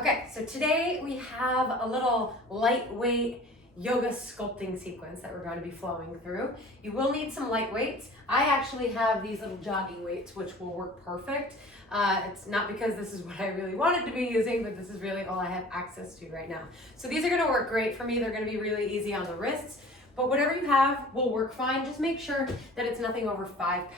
Okay, so today we have a little lightweight yoga sculpting sequence that we're going to be flowing through. You will need some light weights. I actually have these little jogging weights, which will work perfect. It's not because this is what I really wanted to be using, but this is really all I have access to right now. So these are going to work great for me. They're going to be really easy on the wrists, but whatever you have will work fine. Just make sure that it's nothing over 5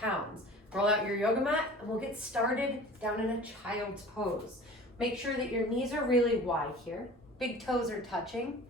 pounds. Roll out your yoga mat and we'll get started down in a child's pose. Make sure that your knees are really wide here. Big toes are touching.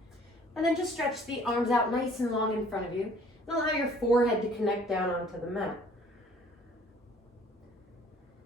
And then just stretch the arms out nice and long in front of you. And allow your forehead to connect down onto the mat.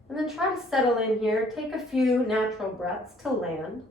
And then try to settle in here. Take a few natural breaths to land.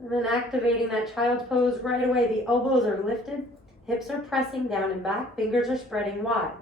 And then activating that child's pose right away. The elbows are lifted. Hips are pressing down and back. Fingers are spreading wide.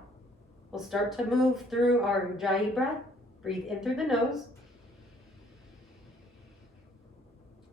We'll start to move through our Ujjayi breath. Breathe in through the nose.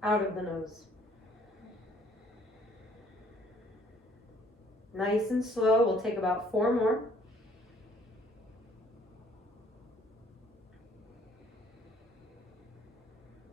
Out of the nose. Nice and slow. We'll take about 4 more.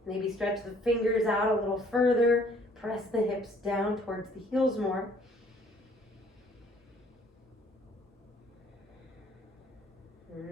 Maybe stretch the fingers out a little further. Press the hips down towards the heels more.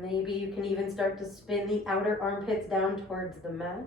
Maybe you can even start to spin the outer armpits down towards the mat.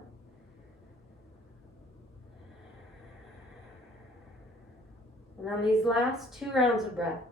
And on these last 2 rounds of breath,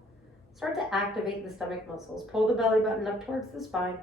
start to activate the stomach muscles. Pull the belly button up towards the spine.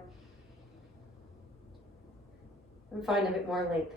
And find a bit more length.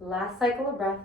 Last cycle of breath.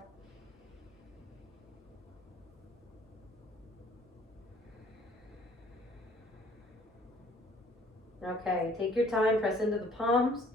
Okay, take your time, press into the palms,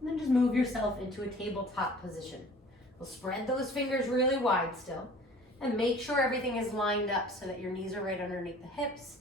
and then just move yourself into a tabletop position. We'll spread those fingers really wide still, and make sure everything is lined up so that your knees are right underneath the hips,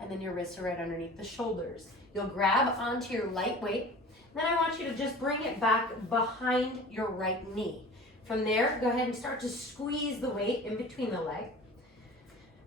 and then your wrists are right underneath the shoulders. You'll grab onto your light weight, then I want you to just bring it back behind your right knee. From there, go ahead and start to squeeze the weight in between the leg.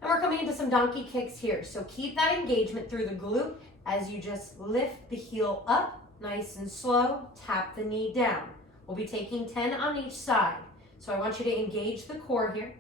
And we're coming into some donkey kicks here, so keep that engagement through the glute as you just lift the heel up, nice and slow, tap the knee down. We'll be taking 10 on each side. So I want you to engage the core here,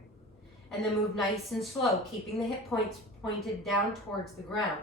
and then move nice and slow, keeping the hip points pointed down towards the ground.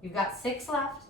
You've got 6 left.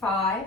5,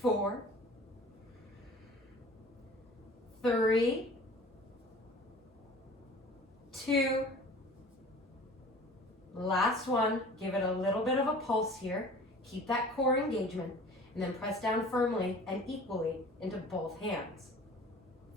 4, 3, 2, last one. Give it a little bit of a pulse here. Keep that core engagement, and then press down firmly and equally into both hands.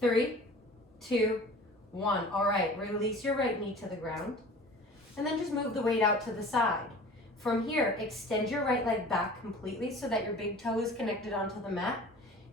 3, 2, 1. All right, release your right knee to the ground, and then just move the weight out to the side. From here, extend your right leg back completely so that your big toe is connected onto the mat.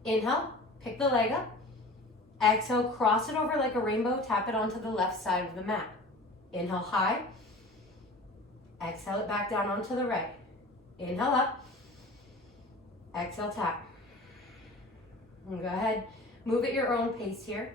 Inhale, pick the leg up. Exhale, cross it over like a rainbow, tap it onto the left side of the mat. Inhale high. Exhale it back down onto the right. Inhale up. Exhale, tap. And go ahead, move at your own pace here.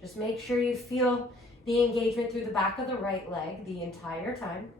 Just make sure you feel the engagement through the back of the right leg the entire time.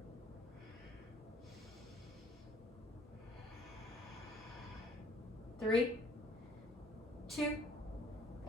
3, 2,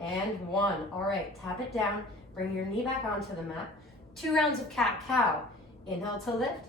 and 1. All right, tap it down. Bring your knee back onto the mat. 2 rounds of cat-cow. Inhale to lift.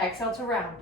Exhale to round.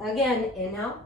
Again, inhale.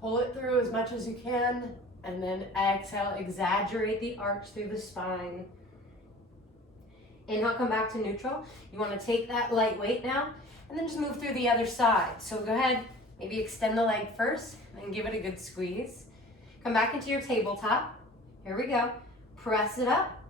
Pull it through as much as you can. And then exhale, exaggerate the arch through the spine. Inhale, come back to neutral. You want to take that light weight now, and then just move through the other side. So go ahead, maybe extend the leg first, and give it a good squeeze. Come back into your tabletop. Here we go. Press it up.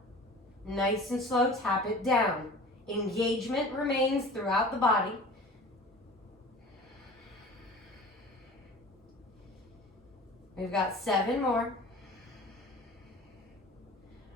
Nice and slow, tap it down. Engagement remains throughout the body. We've got 7 more.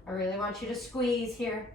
I really want you to squeeze here.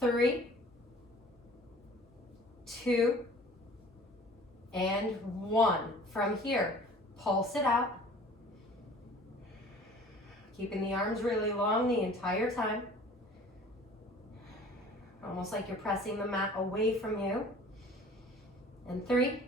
3, 2, and 1. From here, Pulse it out. Keeping the arms really long the entire time. Almost like you're pressing the mat away from you. And 3,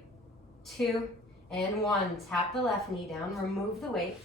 2, and 1. Tap the left knee down, remove the weight.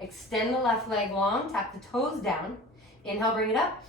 Extend the left leg long, tap the toes down. Inhale, bring it up.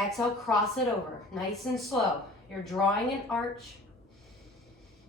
Exhale, cross it over, nice and slow. You're drawing an arch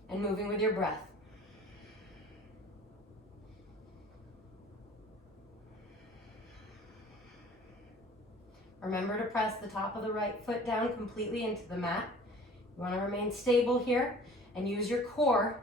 and moving with your breath. Remember to press the top of the right foot down completely into the mat. You want to remain stable here and use your core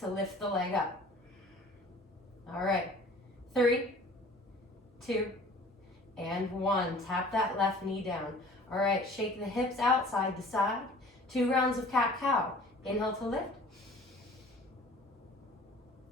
to lift the leg up. All right, 3, 2, and 1. Tap that left knee down. All right, shake the hips out side to side. 2 rounds of cat-cow. Inhale to lift.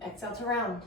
Exhale to round.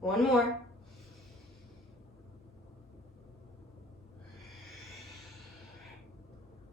1 more.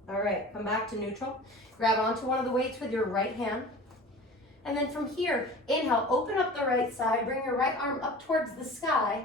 All right, come back to neutral. Grab onto one of the weights with your right hand. And then from here, inhale, open up the right side, bring your right arm up towards the sky.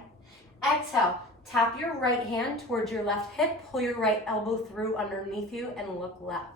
Exhale, tap your right hand towards your left hip, pull your right elbow through underneath you and look left.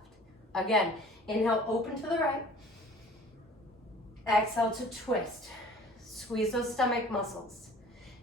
Again, inhale, open to the right. Exhale to twist. Squeeze those stomach muscles.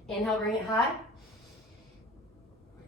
Inhale, bring it high.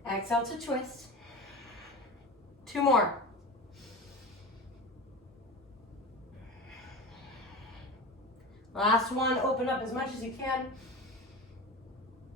Exhale to twist. 2 more. Last one, open up as much as you can.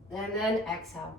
And then exhale.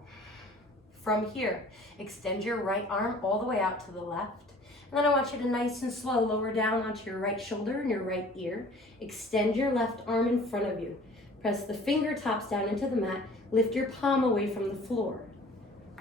From here, extend your right arm all the way out to the left. And then I want you to nice and slow lower down onto your right shoulder and your right ear. Extend your left arm in front of you. Press the fingertips down into the mat. Lift your palm away from the floor.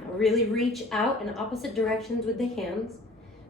Now really reach out in opposite directions with the hands.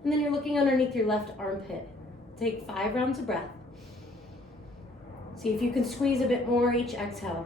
And then you're looking underneath your left armpit. Take 5 rounds of breath. See if you can squeeze a bit more each exhale.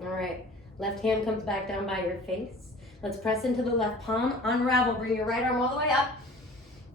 All right, left hand comes back down by your face. Let's press into the left palm, unravel, bring your right arm all the way up.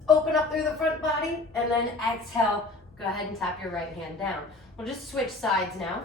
Open up through the front body, and then exhale. Go ahead and tap your right hand down. We'll just switch sides now.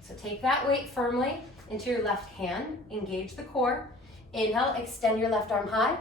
So take that weight firmly into your left hand, engage the core. Inhale, extend your left arm high.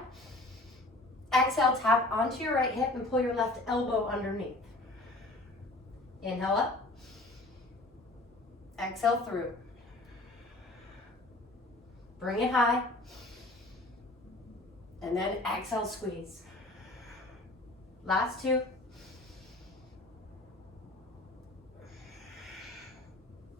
Exhale, tap onto your right hip and pull your left elbow underneath. Inhale up. Exhale through. Bring it high. And then exhale, squeeze. Last 2.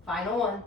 Final 1.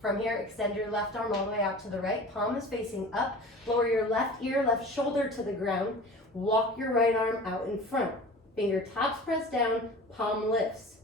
From here, extend your left arm all the way out to the right. Palm is facing up. Lower your left ear, left shoulder to the ground. Walk your right arm out in front. Fingertips press down, palm lifts.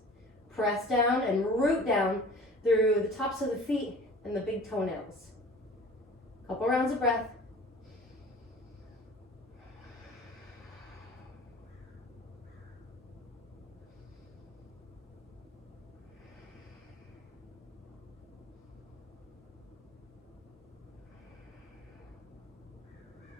Press down and root down through the tops of the feet and the big toenails. Couple rounds of breath.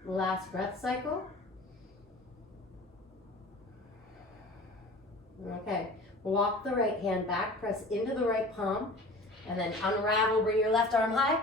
Last breath cycle. Okay, walk the right hand back, press into the right palm, and then unravel, bring your left arm high.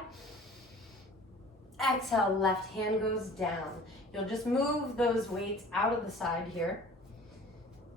Exhale, left hand goes down. You'll just move those weights out of the side here.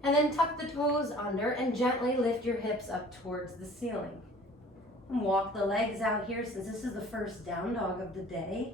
And then tuck the toes under and gently lift your hips up towards the ceiling. And walk the legs out here since this is the first down dog of the day.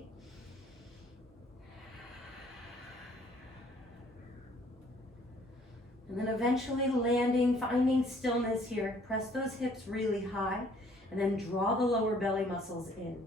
And then eventually landing, finding stillness here. Press those hips really high and then draw the lower belly muscles in.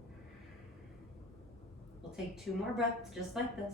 We'll take 2 more breaths just like this.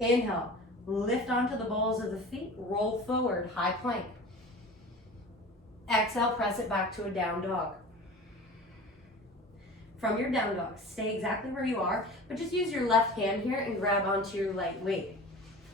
Inhale, lift onto the balls of the feet, roll forward, high plank. Exhale, press it back to a down dog. From your down dog, stay exactly where you are, but just use your left hand here and grab onto your light weight.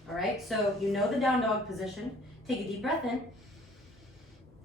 All right, so you know the down dog position. Take a deep breath in.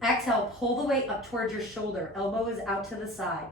Exhale, pull the weight up towards your shoulder. Elbow is out to the side.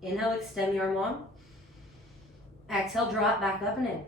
Inhale, extend the arm long. Exhale, draw it back up and in.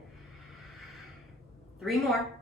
3 more.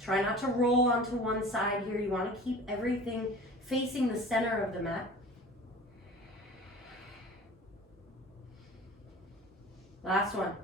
Try not to roll onto one side here. You want to keep everything facing the center of the mat. Last one.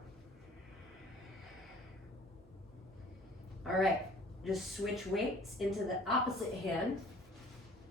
All right, just switch weights into the opposite hand.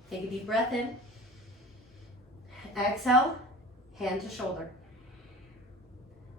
Take a deep breath in. Exhale, hand to shoulder.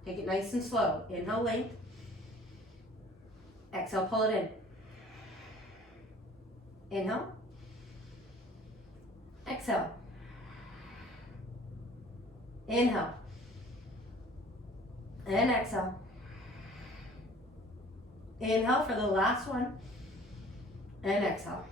Take it nice and slow. Inhale, length. Exhale, pull it in. Inhale. Exhale. Inhale. And exhale. Inhale for the last one. And exhale.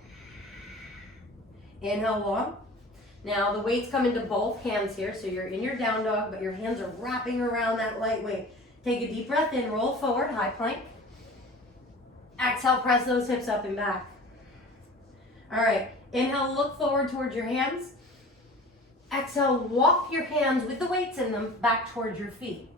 Inhale long. Now the weights come into both hands here, so you're in your down dog, but your hands are wrapping around that light weight. Take a deep breath in, roll forward, high plank. Exhale, press those hips up and back. All right, inhale, look forward towards your hands. Exhale, walk your hands with the weights in them back towards your feet.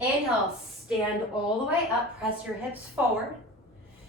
Inhale, stand all the way up, press your hips forward.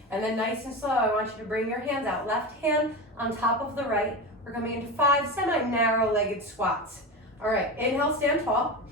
And then nice and slow, I want you to bring your hands out. Left hand on top of the right. We're coming into 5 semi-narrow legged squats. All right, inhale, stand tall.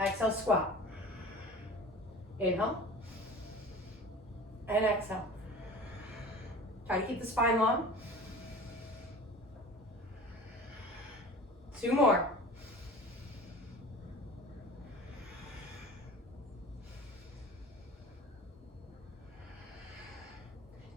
Exhale, squat. Inhale. And exhale. Try to keep the spine long. 2 more.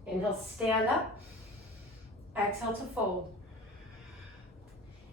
Inhale, stand up. Exhale to fold.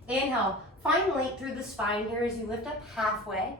Inhale, find length through the spine here as you lift up halfway.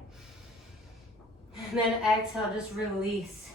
And then exhale, just release.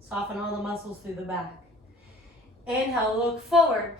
Soften all the muscles through the back. Inhale, look forward.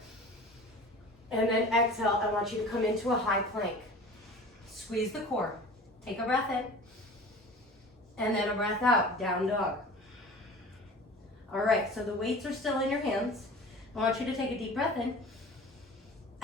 And then exhale, I want you to come into a high plank. Squeeze the core. Take a breath in. And then a breath out, down dog. All right, so the weights are still in your hands. I want you to take a deep breath in.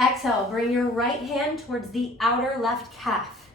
Exhale, bring your right hand towards the outer left calf.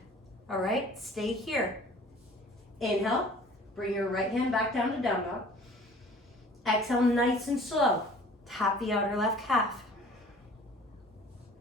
All right, stay here. Inhale, bring your right hand back down to down dog. Exhale, nice and slow. Tap the outer left calf.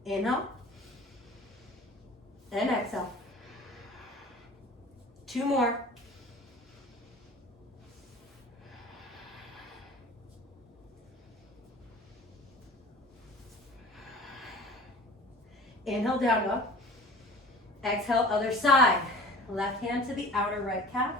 Inhale. And exhale. 2 more. Inhale, down dog. Exhale, other side. Left hand to the outer right calf.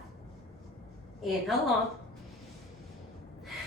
Inhale, long.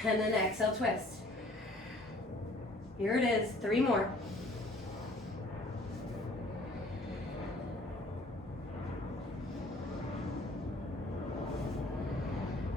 And then exhale, twist. Here it is, 3 more.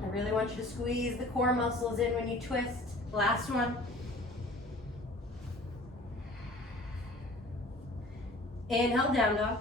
I really want you to squeeze the core muscles in when you twist. Last one. Inhale, down dog.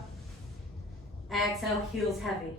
Exhale, heels heavy.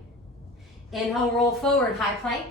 Inhale, roll forward, high plank.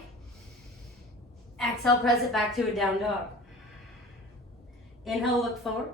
Exhale, press it back to a down dog. Inhale, look forward.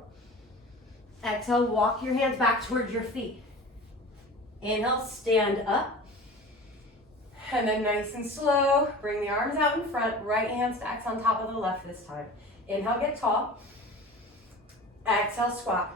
Exhale, walk your hands back towards your feet. Inhale, stand up. And then nice and slow, bring the arms out in front. Right hand stacks on top of the left this time. Inhale, get tall. Exhale, squat.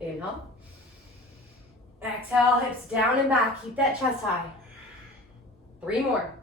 Inhale. Exhale, hips down and back. Keep that chest high. 3 more.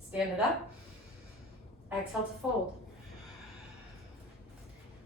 Stand it up. Exhale to fold.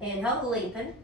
Inhale, lengthen.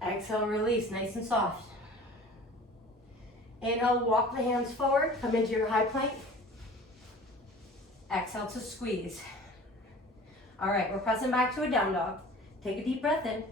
Exhale, release, nice and soft. Inhale, walk the hands forward, come into your high plank. Exhale to squeeze. All right, we're pressing back to a down dog. Take a deep breath in.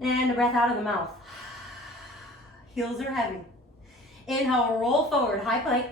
And a breath out of the mouth. Heels are heavy. Inhale, roll forward, high plank.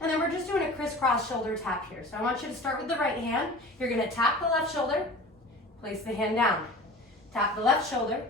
And then we're just doing a crisscross shoulder tap here. So I want you to start with the right hand. You're gonna tap the left shoulder, place the hand down. Tap the left shoulder,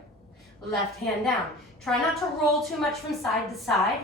left hand down. Try not to roll too much from side to side.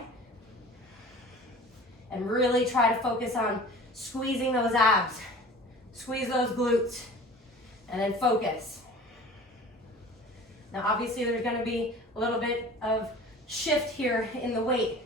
And really try to focus on squeezing those abs. Squeeze those glutes. And then focus. Now obviously there's gonna be a little bit of shift here in the weight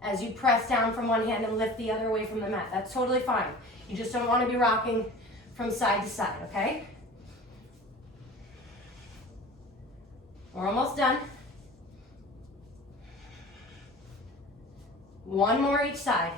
as you press down from one hand and lift the other away from the mat. That's totally fine. You just don't want to be rocking from side to side, okay? We're almost done. One more each side.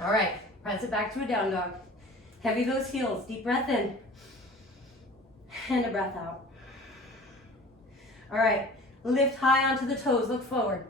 All right, press it back to a down dog. Heavy those heels, deep breath in. And a breath out. All right, lift high onto the toes, look forward.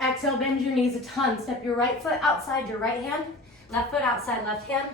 Exhale, bend your knees a ton. Step your right foot outside your right hand, left foot outside left hand.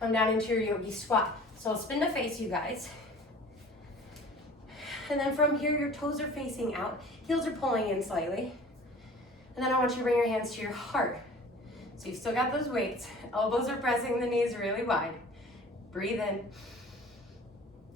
Come down into your yogi squat. So I'll spin to face you guys. And then from here, your toes are facing out. Heels are pulling in slightly. And then I want you to bring your hands to your heart. So you've still got those weights. Elbows are pressing the knees really wide. Breathe in.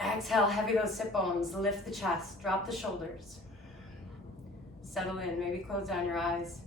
Exhale, heavy those sit bones. Lift the chest, drop the shoulders. Settle in, maybe close down your eyes.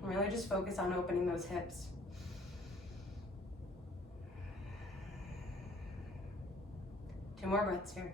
Really just focus on opening those hips. Two more breaths here.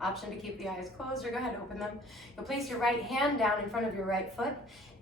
Option to keep the eyes closed or go ahead and open them. You'll place your right hand down in front of your right foot.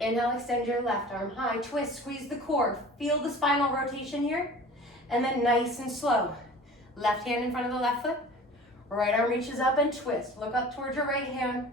Inhale, extend your left arm high, twist, squeeze the core. Feel the spinal rotation here. And then nice and slow. Left hand in front of the left foot. Right arm reaches up and twist. Look up towards your right hand.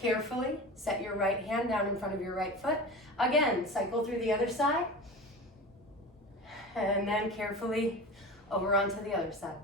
Carefully set your right hand down in front of your right foot. Again, cycle through the other side. And then carefully over onto the other side.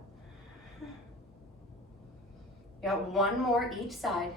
You got one more each side.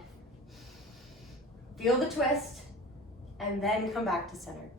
Feel the twist, and then come back to center.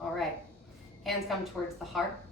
All right, hands come towards the heart.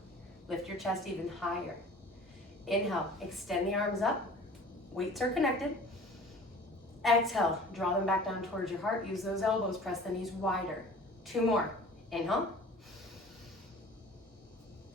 Lift your chest even higher. Inhale, extend the arms up. Weights are connected. Exhale, draw them back down towards your heart. Use those elbows, press the knees wider. Two more. Inhale.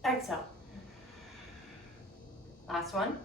Exhale. Last one.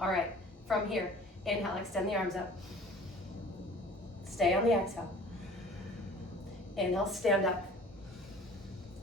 All right, from here, inhale, extend the arms up. Stay on the exhale. Inhale, stand up.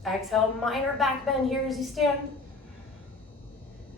Exhale, minor back bend here as you stand.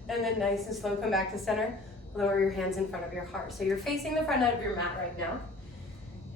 And then nice and slow, come back to center. Lower your hands in front of your heart. So you're facing the front end of your mat right now.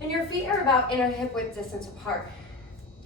And your feet are about inner hip width distance apart.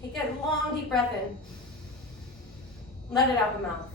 Take a long, deep breath in. Let it out the mouth.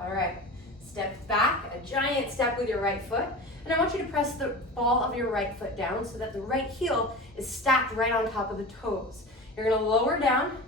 All right, step back, a giant step with your right foot. And I want you to press the ball of your right foot down so that the right heel is stacked right on top of the toes. You're gonna lower down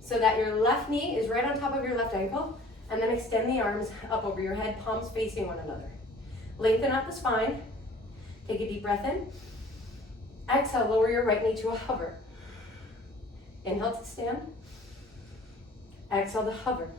so that your left knee is right on top of your left ankle, and then extend the arms up over your head, palms facing one another. Lengthen out the spine. Take a deep breath in. Exhale, lower your right knee to a hover. Inhale to stand. Exhale to hover.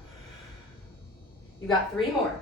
You got three more.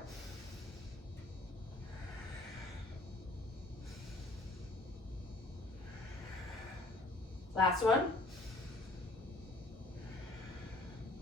Last one.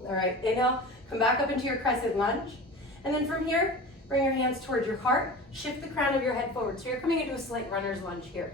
All right, inhale, come back up into your crescent lunge. And then from here, bring your hands towards your heart. Shift the crown of your head forward. So you're coming into a slight runner's lunge here.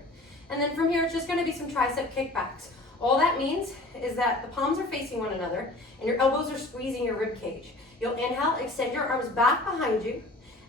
And then from here, it's just gonna be some tricep kickbacks. All that means is that the palms are facing one another and your elbows are squeezing your rib cage. You'll inhale, extend your arms back behind you.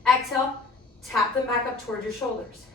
Exhale, tap them back up towards your shoulders.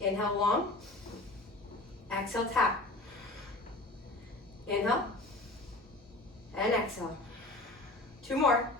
Inhale long. Exhale, tap. Inhale. And exhale. 2 more.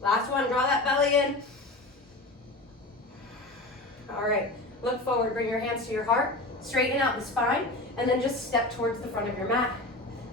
Last one, draw that belly in. All right, look forward, bring your hands to your heart, straighten out the spine, and then just step towards the front of your mat.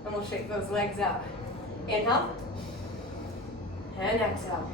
And we'll shake those legs out. Inhale, and exhale.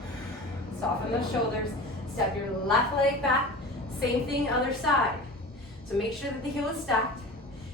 Soften those shoulders, step your left leg back, same thing other side. So make sure that the heel is stacked,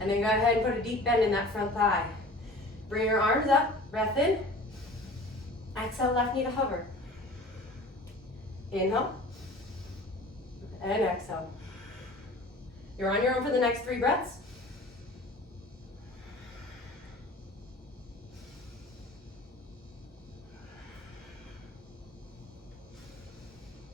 and then go ahead and put a deep bend in that front thigh. Bring your arms up, breath in, exhale, left knee to hover. Inhale, and exhale. You're on your own for the next 3 breaths.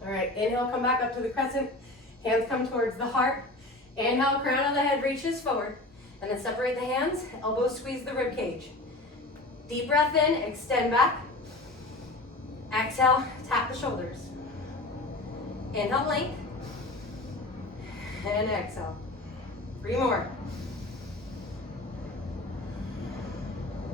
All right, inhale, come back up to the crescent. Hands come towards the heart. Inhale, crown of the head reaches forward. And then separate the hands, elbows squeeze the rib cage. Deep breath in, extend back. Exhale, tap the shoulders. Inhale, length. And exhale. 3 more.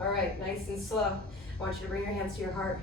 All right, nice and slow. I want you to bring your hands to your heart.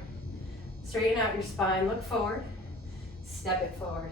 Straighten out your spine, look forward. Step it forward.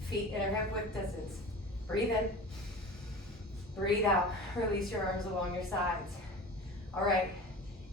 Feet in a hip width distance. Breathe in. Breathe out. Release your arms along your sides. All right,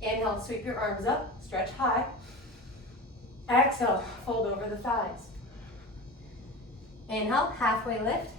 inhale, sweep your arms up, stretch high. Exhale, fold over the thighs. Inhale, halfway lift.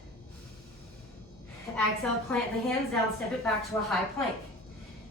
Exhale, plant the hands down, step it back to a high plank.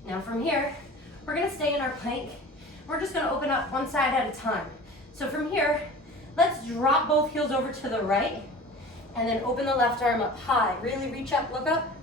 Now from here, we're gonna stay in our plank. We're just gonna open up one side at a time. So from here, let's drop both heels over to the right and then open the left arm up high. Really reach up, look up.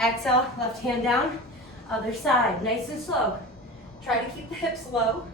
Exhale, left hand down, other side, nice and slow. Try to keep the hips low.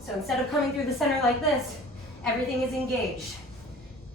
So instead of coming through the center like this, everything is engaged.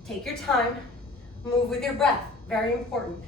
Take your time, move with your breath, very important.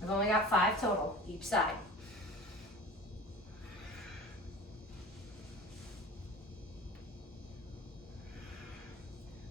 We've only got 5 total, each side.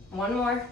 One more.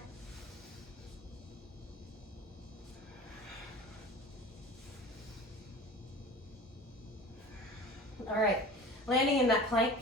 All right, landing in that plank,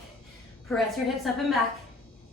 press your hips up and back,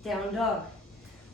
down dog.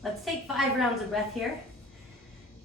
Let's take 5 rounds of breath here,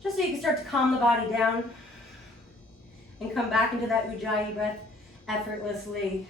just so you can start to calm the body down and come back into that Ujjayi breath effortlessly.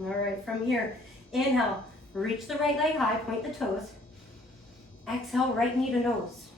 All right, from here, inhale, reach the right leg high, point the toes. Exhale, right knee to nose.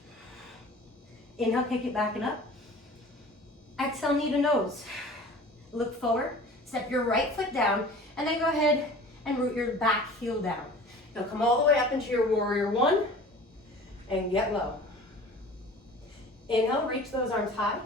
Inhale, kick it back and up. Exhale, knee to nose. Look forward, step your right foot down, and then go ahead and root your back heel down. You'll come all the way up into your warrior 1 and get low. Inhale, reach those arms high.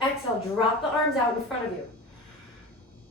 Exhale, drop the arms out in front of you.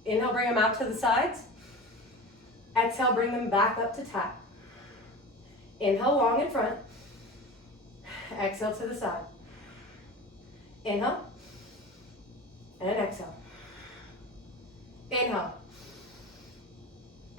Inhale, bring them out to the sides. Exhale, bring them back up to tap. Inhale, long in front. Exhale to the side. Inhale. And exhale. Inhale.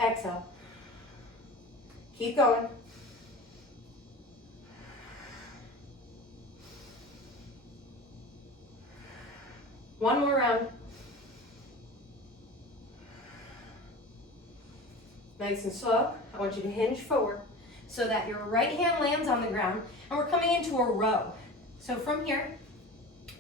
Exhale. Keep going. One more round. Nice and slow. I want you to hinge forward so that your right hand lands on the ground, and we're coming into a row. So from here,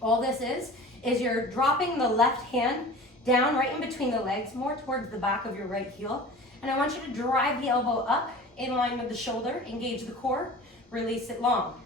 all this is you're dropping the left hand down right in between the legs, more towards the back of your right heel. And I want you to drive the elbow up in line with the shoulder, engage the core, release it long.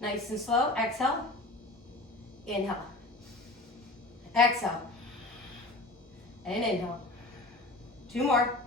Nice and slow. Exhale. Inhale. Exhale. And inhale. 2 more.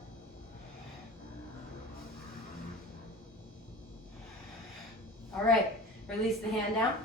All right, release the hand down.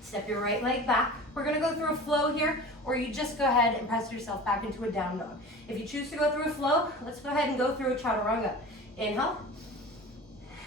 Step your right leg back, We're gonna go through a flow here, or you just go ahead and press yourself back into a down dog. If you choose to go through a flow, let's go ahead and go through a chaturanga. Inhale,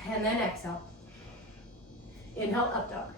and then exhale. Inhale, up dog.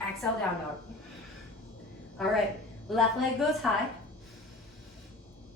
Exhale, down dog. All right, left leg goes high.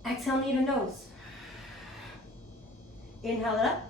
Exhale, knee to nose. Inhale it up.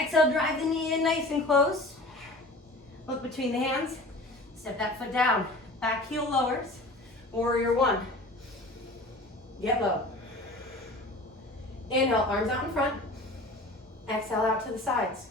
Exhale, drive the knee in nice and close. Look between the hands. Step that foot down. Back heel lowers. Warrior one. Get low. Inhale, arms out in front. Exhale out to the sides.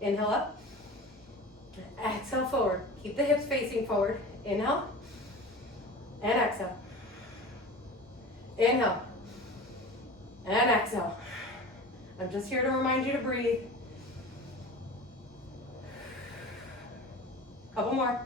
Inhale up. Exhale forward. Keep the hips facing forward. Inhale. And exhale. Inhale. And exhale. I'm just here to remind you to breathe. Couple more.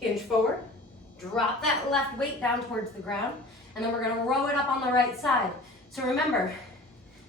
Hinge forward. Drop that left weight down towards the ground. And then we're going to row it up on the right side. So remember,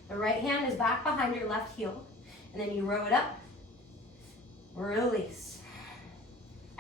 the right hand is back behind your left heel. And then you row it up. Release.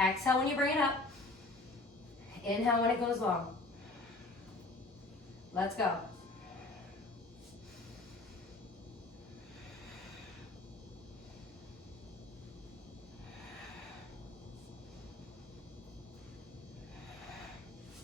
Exhale when you bring it up. Inhale when it goes long. Let's go.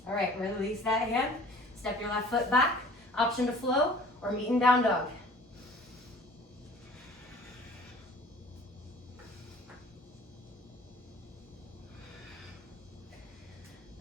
All right, release that hand. Step your left foot back. Option to flow or meet in down dog.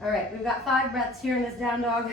All right, we've got 5 breaths here in this down dog.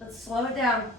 Let's slow it down.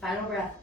Final breath.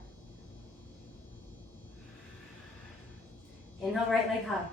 Inhale, right leg high.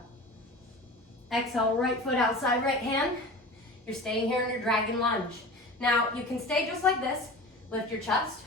Exhale, right foot outside right hand. You're staying here in your dragon lunge. Now, you can stay just like this, lift your chest,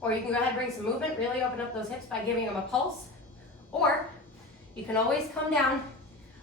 or you can go ahead and bring some movement, really open up those hips by giving them a pulse, or you can always come down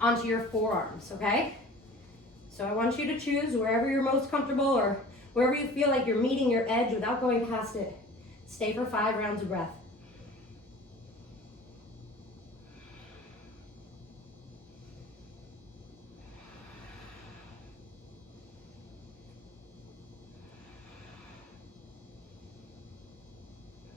onto your forearms, okay? So I want you to choose wherever you're most comfortable or wherever you feel like you're meeting your edge without going past it. Stay for 5 rounds of breath.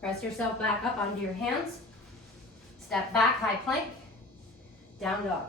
Press yourself back up onto your hands. Step back, high plank, down dog.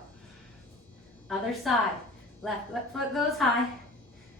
Other side, left foot goes high.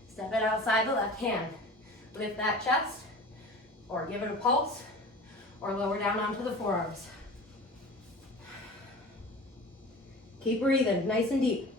Step it outside the left hand. Lift that chest, or give it a pulse, or lower down onto the forearms. Keep breathing, nice and deep.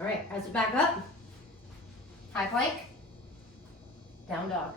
All right, press it back up. High plank, down dog.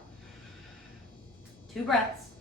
2 breaths.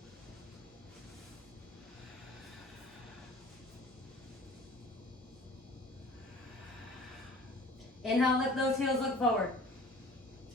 Inhale, lift those heels, look forward.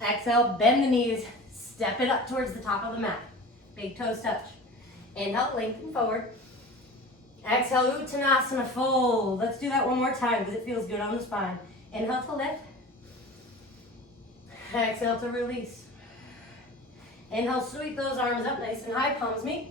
Exhale, bend the knees, step it up towards the top of the mat. Big toes touch. Inhale, lengthen forward. Exhale, Uttanasana, fold. Let's do that one more time because it feels good on the spine. Inhale to lift. Exhale to release. Inhale, sweep those arms up nice and high, palms meet.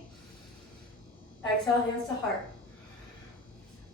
Exhale, hands to heart.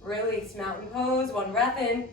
Release, mountain pose, 1 breath in,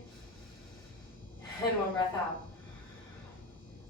and 1 breath out.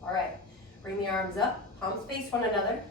All right, bring the arms up, palms face one another.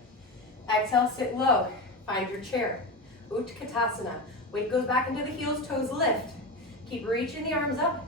Exhale, sit low, find your chair. Utkatasana, weight goes back into the heels, toes lift. Keep reaching the arms up,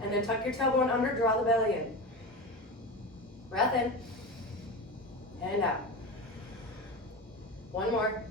and then tuck your tailbone under, draw the belly in. Breath in, and out. 1 more,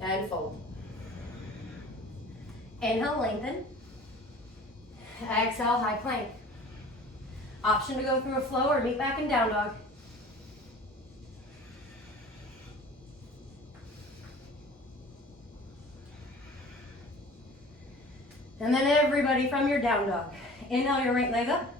and fold. Inhale, lengthen. Exhale, high plank. Option to go through a flow or meet back in down dog. And then everybody from your down dog. Inhale your right leg up.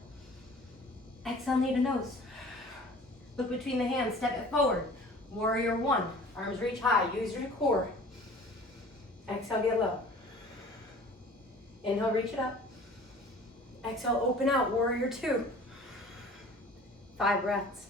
Exhale, knee to nose. Look between the hands, step it forward. Warrior one, arms reach high, use your core. Exhale, get low. Inhale, reach it up. Exhale, open out, warrior two. 5 breaths.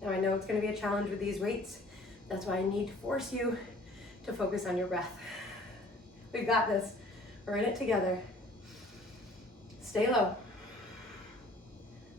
Now I know it's gonna be a challenge with these weights. That's why I need to force you to focus on your breath. We've got this. We're in it together. Stay low.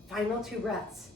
Final 2 breaths.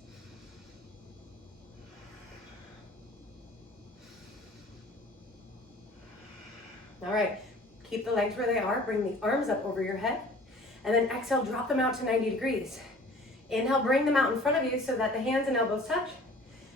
All right, keep the legs where they are. Bring the arms up over your head. And then exhale, drop them out to 90 degrees. Inhale, bring them out in front of you so that the hands and elbows touch.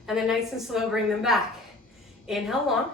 And then nice and slow, bring them back. Inhale, long.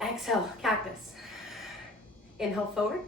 Exhale, cactus. Inhale, forward.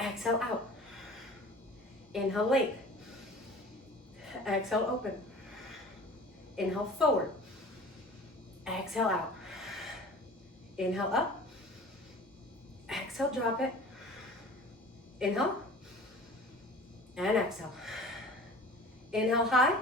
Exhale, out. Inhale, length. Exhale, open. Inhale, forward. Exhale, out. Inhale, up. Exhale, drop it. Inhale. And exhale. Inhale, high.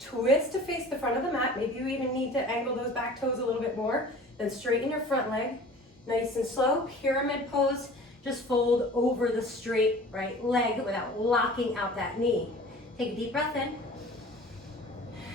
Twist to face the front of the mat. Maybe you even need to angle those back toes a little bit more. Then straighten your front leg. Nice and slow. Pyramid pose. Just fold over the straight right leg without locking out that knee. Take a deep breath in.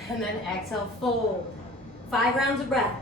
And then exhale, fold. 5 rounds of breath.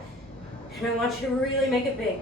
And I want you to really make it big.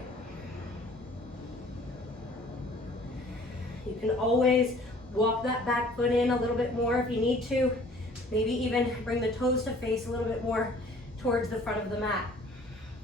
You can always walk that back foot in a little bit more if you need to. Maybe even bring the toes to face a little bit more towards the front of the mat.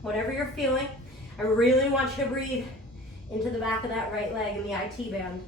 Whatever you're feeling, I really want you to breathe into the back of that right leg in the IT band.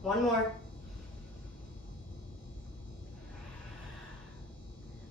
One more.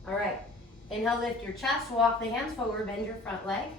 All right, inhale, lift your chest, walk the hands forward, bend your front leg.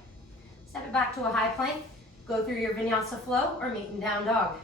Step it back to a high plank. Go through your vinyasa flow or meet in down dog.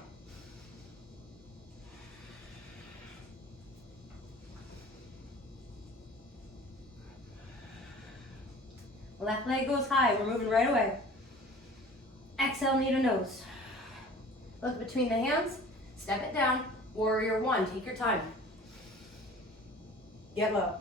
Left leg goes high, we're moving right away. Exhale, knee to nose. Look between the hands, step it down, warrior one, take your time. Get low.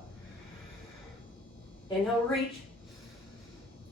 Inhale, reach.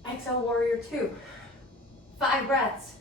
Exhale, warrior two. 5 breaths.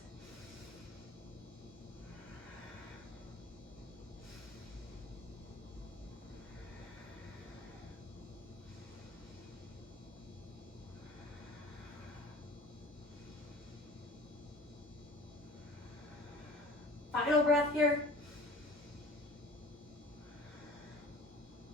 Final breath here.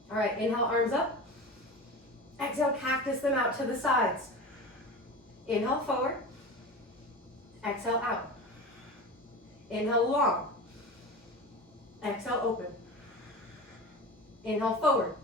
All right, inhale, arms up. Exhale, cactus them out to the sides. Inhale, forward. Exhale, out. Inhale, long. Exhale, open. Inhale, forward.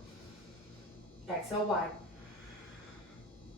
Exhale, wide.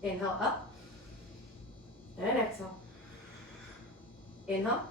Inhale, up. And exhale. Inhale.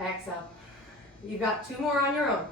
Exhale. You've got 2 more on your own.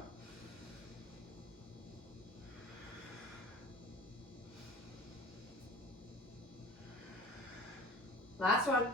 Last one.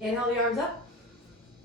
Inhale the arms up.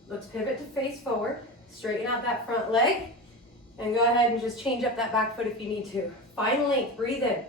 Let's pivot to face forward. Straighten out that front leg. And go ahead and just change up that back foot if you need to. Find length, breathe in.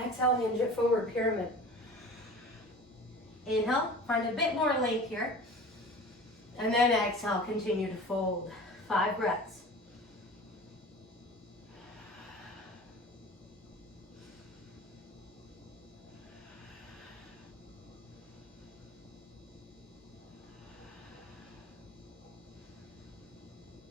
Exhale, hinge it forward, pyramid. Inhale, find a bit more length here. And then exhale, continue to fold. 5 breaths.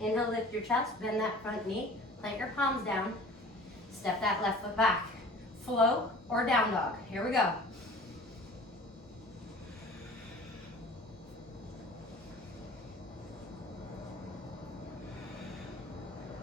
Inhale, lift your chest, bend that front knee, plant your palms down, step that left foot back. Flow or down dog. Here we go.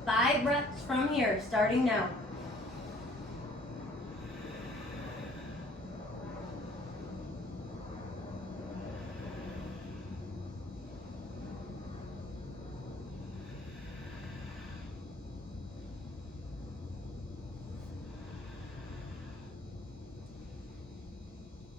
5 breaths from here, starting now.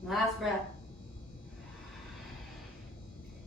Last breath.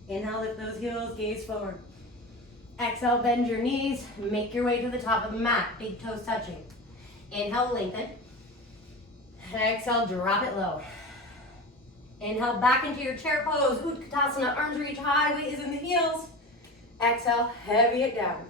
Inhale, lift those heels, gaze forward. Exhale, bend your knees, make your way to the top of the mat, big toes touching. Inhale, lengthen. Exhale, drop it low. Inhale, back into your chair pose, Utkatasana, arms reach high, weight is in the heels. Exhale, heavy it down.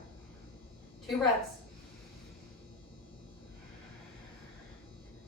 2 breaths.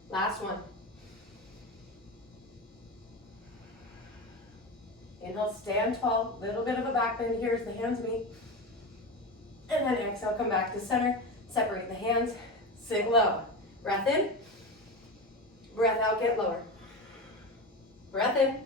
Last one. Inhale, stand tall, little bit of a back bend here as the hands meet. And then exhale, come back to center, separate the hands, sink low. Breath in, breath out, get lower. Breath in,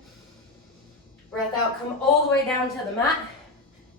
breath out, come all the way down to the mat,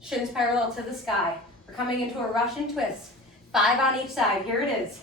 shins parallel to the sky. We're coming into a Russian twist. 5 on each side, here it is.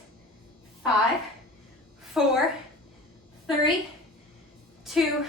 5, 4, 3, 2,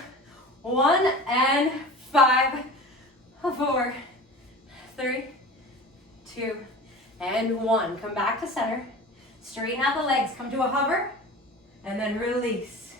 1, and 5, 4, 3, 2, and 1. Come back to center. Straighten out the legs. Come to a hover. And then release.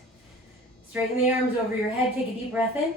Straighten the arms over your head. Take a deep breath in.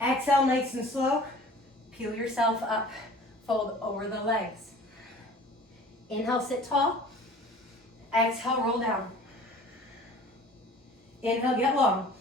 Exhale nice and slow. Peel yourself up. Fold over the legs. Inhale, sit tall. Exhale, roll down. Inhale, get long.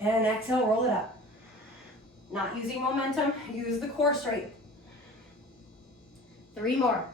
And exhale, roll it up. Not using momentum, use the core straight. 3 more.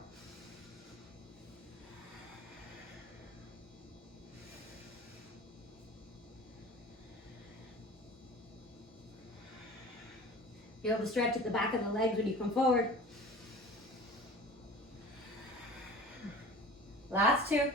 Be able to stretch at the back of the legs when you come forward. Last 2.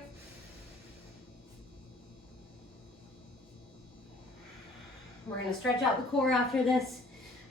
We're going to stretch out the core after this.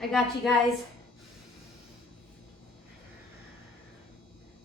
I got you guys.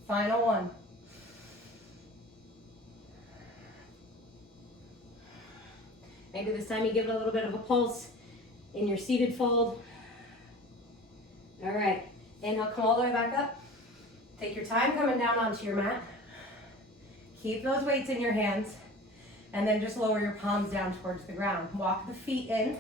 Final one. Maybe this time you give it a little bit of a pulse in your seated fold. All right, inhale, come all the way back up. Take your time coming down onto your mat. Keep those weights in your hands, and then just lower your palms down towards the ground. Walk the feet in,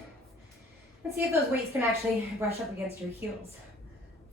and see if those weights can actually brush up against your heels.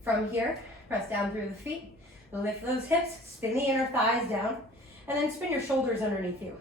From here, press down through the feet, lift those hips, spin the inner thighs down, and then spin your shoulders underneath you.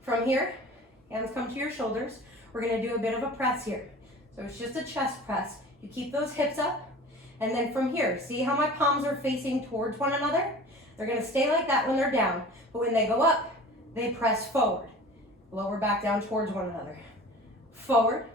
From here, hands come to your shoulders. We're gonna do a bit of a press here. So it's just a chest press. You keep those hips up, and then from here, see how my palms are facing towards one another? They're gonna stay like that when they're down, but when they go up, they press forward. Lower back down towards one another. Forward,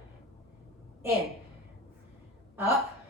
in, up,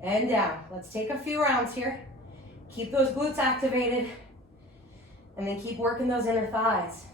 and down. Let's take a few rounds here. Keep those glutes activated, and then keep working those inner thighs.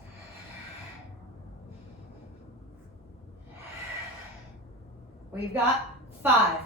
We've got 5,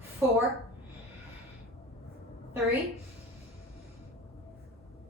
4, 3,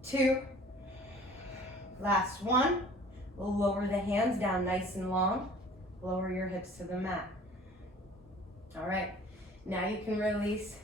2, last one. We'll lower the hands down nice and long. Lower your hips to the mat. All right, now you can release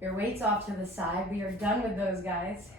your weights off to the side. We are done with those, guys.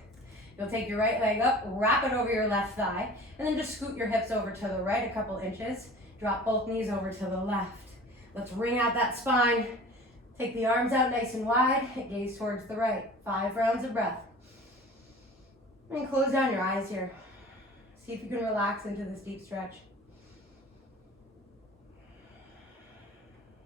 You'll take your right leg up, wrap it over your left thigh, and then just scoot your hips over to the right a couple inches. Drop both knees over to the left. Let's wring out that spine. Take the arms out nice and wide, gaze towards the right. 5 rounds of breath. And close down your eyes here. See if you can relax into this deep stretch.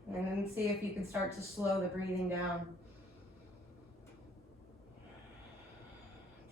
And then see if you can start to slow the breathing down.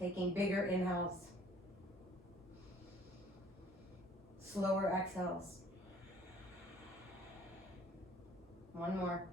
Taking bigger inhales. Slower exhales. One more.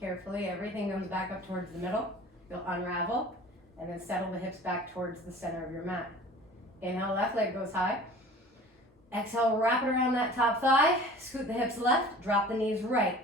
Carefully, everything comes back up towards the middle. You'll unravel and then settle the hips back towards the center of your mat. Inhale, left leg goes high. Exhale, wrap it around that top thigh. Scoot the hips left, drop the knees right.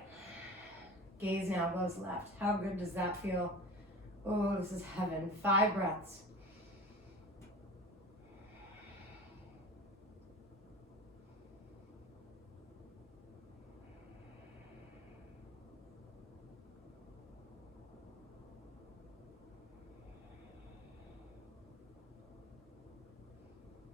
Gaze now goes left. How good does that feel? Oh, this is heaven. 5 breaths.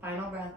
Final breath.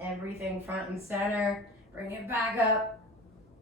Everything front and center. Bring it back up.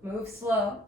Move slow.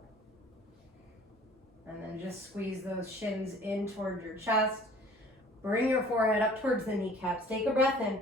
And then just squeeze those shins in towards your chest. Bring your forehead up towards the kneecaps. Take a breath in.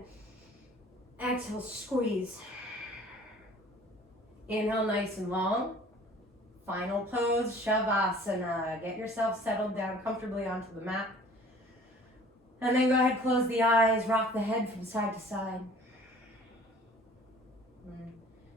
Exhale, squeeze. Inhale nice and long. Final pose, Shavasana. Get yourself settled down comfortably onto the mat. And then go ahead, close the eyes, rock the head from side to side. And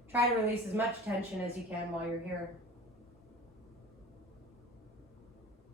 try to release as much tension as you can while you're here.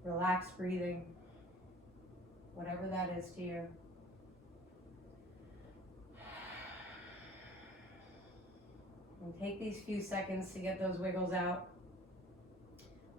Relax breathing, whatever that is to you. And take these few seconds to get those wiggles out.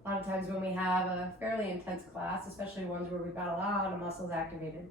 A lot of times when we have a fairly intense class, especially ones where we've got a lot of muscles activated,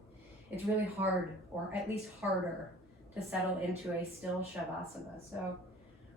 it's really hard, or at least harder, to settle into a still Shavasana. So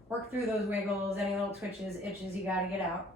work through those wiggles, any little twitches, itches you gotta get out.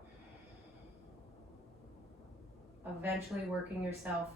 Eventually working yourself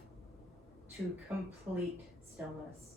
to complete stillness.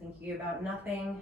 Thinking about nothing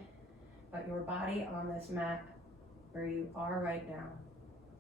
but your body on this mat where you are right now,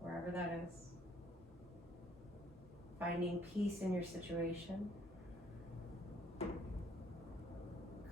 wherever that is. Finding peace in your situation.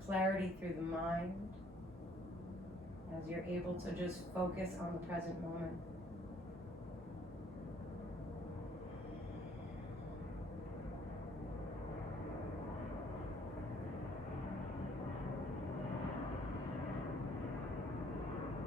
Clarity through the mind as you're able to just focus on the present moment.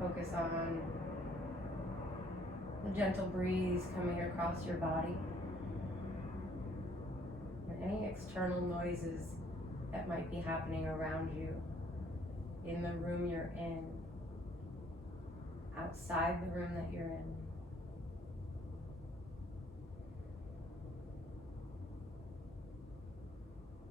Focus on the gentle breeze coming across your body. And any external noises that might be happening around you, in the room you're in, outside the room that you're in.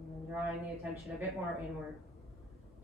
And then drawing the attention a bit more inward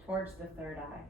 towards the third eye.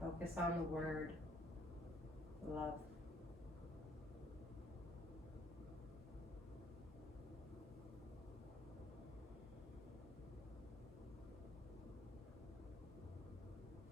Focus on the word love.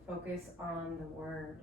Focus on the word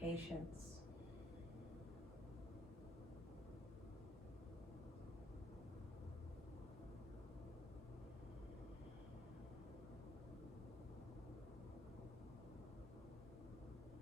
patience.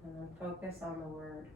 And then focus on the word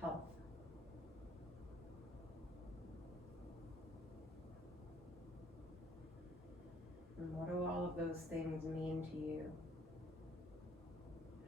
health. And what do all of those things mean to you?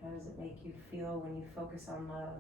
How does it make you feel when you focus on love?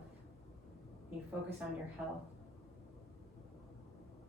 When you focus on your health?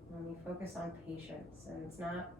When you focus on patience, and it's not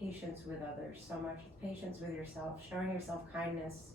patience with others so much, it's patience with yourself, showing yourself kindness,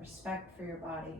respect for your body.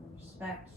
And respect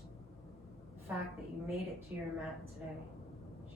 the fact that you made it to your mat today,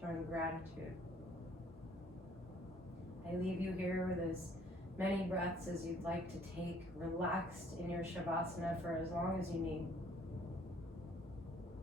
showing gratitude. I leave you here with as many breaths as you'd like to take, relaxed in your Shavasana for as long as you need.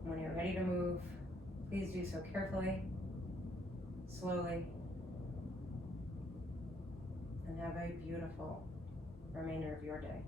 When you're ready to move, please do so carefully, slowly, and have a beautiful remainder of your day.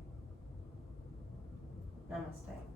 Namaste.